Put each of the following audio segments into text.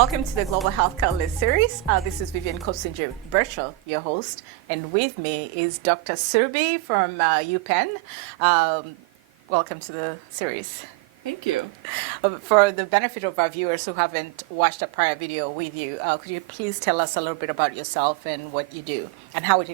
Welcome to the Global Health Catalyst series. This is Vivian Kosinje-Birchall, your host, and with me is Dr. Surbhi from UPenn. Welcome to the series. Thank you. For the benefit of our viewers who haven't watched a prior video with you, could you please tell us a little bit about yourself and what you do and how it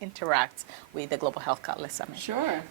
interacts with the Global Health Catalyst Summit? Sure.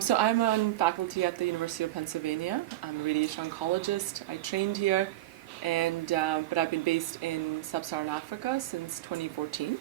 So I'm on faculty at the University of Pennsylvania. I'm a radiation oncologist. I trained here, but I've been based in sub-Saharan Africa since 2014,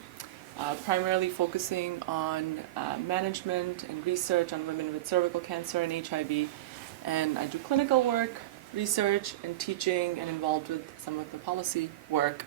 primarily focusing on management and research on women with cervical cancer and HIV. And I do clinical work, research, and teaching, and involved with some of the policy work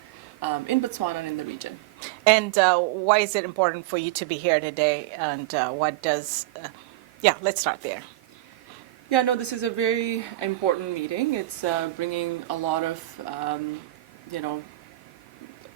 in Botswana and in the region. And why is it important for you to be here today? And what does... Yeah, let's start there. Yeah, no, this is a very important meeting. It's bringing a lot of,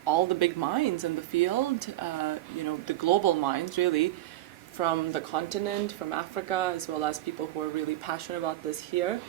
all the big minds in the field, the global minds really, from the continent, from Africa, as well as people who are really passionate about this here,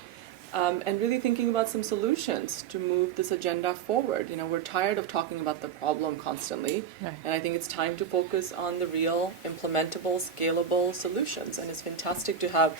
and really thinking about some solutions to move this agenda forward. We're tired of talking about the problem constantly, right. And I think it's time to focus on the real, implementable, scalable solutions. And it's fantastic to have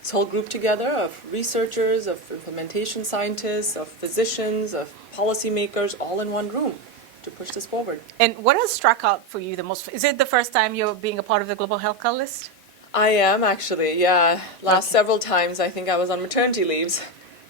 this whole group together of researchers, of implementation scientists, of physicians, of policymakers, all in one room to push this forward. And what has struck out for you the most? Is it the first time you're being a part of the Global Health Catalyst? I am actually, yeah. Last several times I think I was on maternity leaves.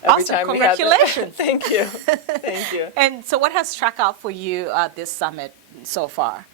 Awesome, congratulations. Thank you, thank you. And so what has struck out for you at this summit so far?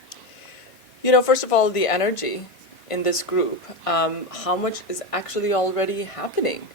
First of all, the energy in this group, how much is actually already happening.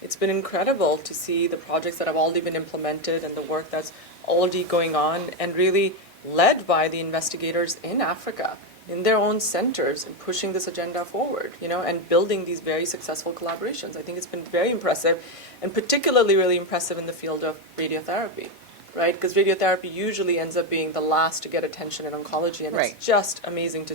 It's been incredible to see the projects that have already been implemented and the work that's already going on and really led by the investigators in Africa, in their own centers, and pushing this agenda forward, and building these very successful collaborations. I think it's been very impressive, and particularly really impressive in the field of radiotherapy, right? Because radiotherapy usually ends up being the last to get attention in oncology, and right. It's just amazing to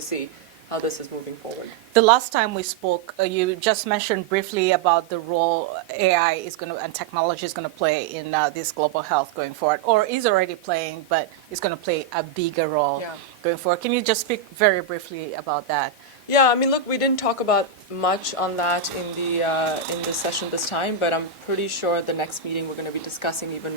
see how this is moving forward. The last time we spoke, you just mentioned briefly about the role AI is going to and technology is going to play in this global health going forward, or is already playing, but it's going to play a bigger role going forward. Can you just speak very briefly about that? Yeah, I mean, look, we didn't talk about much on that in the session this time, but I'm pretty sure the next meeting we're going to be discussing even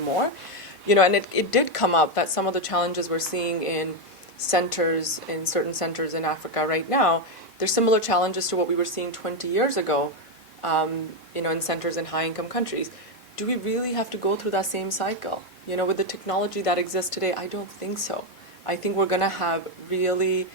more. And it did come up that some of the challenges we're seeing in certain centers in Africa right now, there's similar challenges to what we were seeing 20 years ago, in centers in high-income countries. Do we really have to go through that same cycle? With the technology that exists today, I don't think so. I think we're going to have really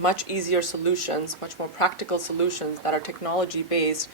much easier solutions, much more practical solutions that are technology-based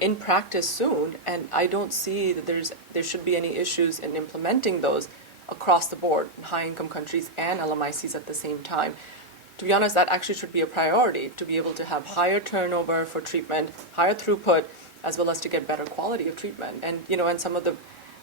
in practice soon, and I don't see that there should be any issues in implementing those across the board in high-income countries and LMICs at the same time. To be honest, that actually should be a priority, to be able to have higher turnover for treatment, higher throughput, as well as to get better quality of treatment. And some of the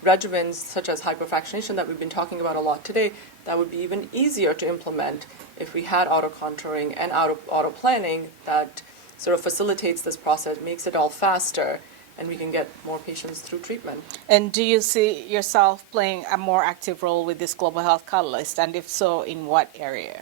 regimens, such as hypofractionation that we've been talking about a lot today, that would be even easier to implement if we had auto-contouring and auto-planning that sort of facilitates this process, makes it all faster, and we can get more patients through treatment. And do you see yourself playing a more active role with this Global Health Catalyst? And if so, in what area?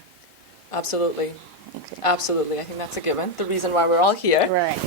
Absolutely. Okay. Absolutely. I think that's a given. The reason why we're all here. Right.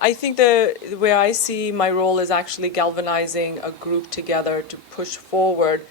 I think the way I see my role is actually galvanizing a group together to push forward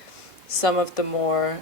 some of the more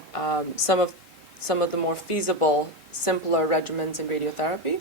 feasible, simpler regimens in radiotherapy.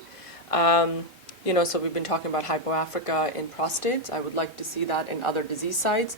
So we've been talking about hypoAfrica in prostates. I would like to see that in other disease sites,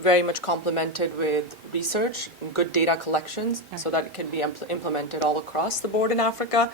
very much complemented with research and good data collections, so that it can be implemented all across the board in Africa,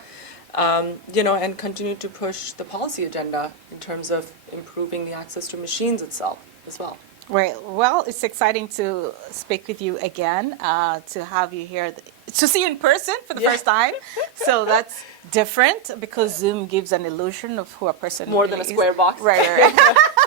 and continue to push the policy agenda in terms of improving the access to machines itself as well. Right. Well, it's exciting to speak with you again, to have you here, to see you in person for the first time. So that's different because Zoom gives an illusion of who a person More really than a square box. Right.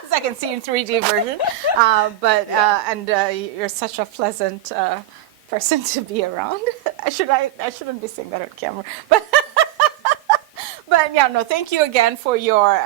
So I can see you in 3D version. You're such a pleasant person to be around. I shouldn't be saying that on camera. But yeah, no, thank you again for your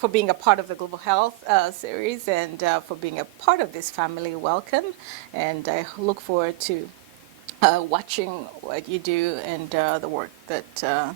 for being a part of the Global Health series and for being a part of this family. Welcome. And I look forward to watching what you do and the work that,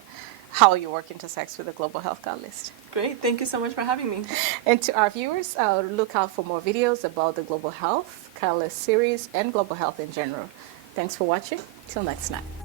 how your work intersects with the Global Health Catalyst. Great. Thank you so much for having me. And to our viewers, look out for more videos about the Global Health Catalyst series and global health in general. Thanks for watching. Till next time.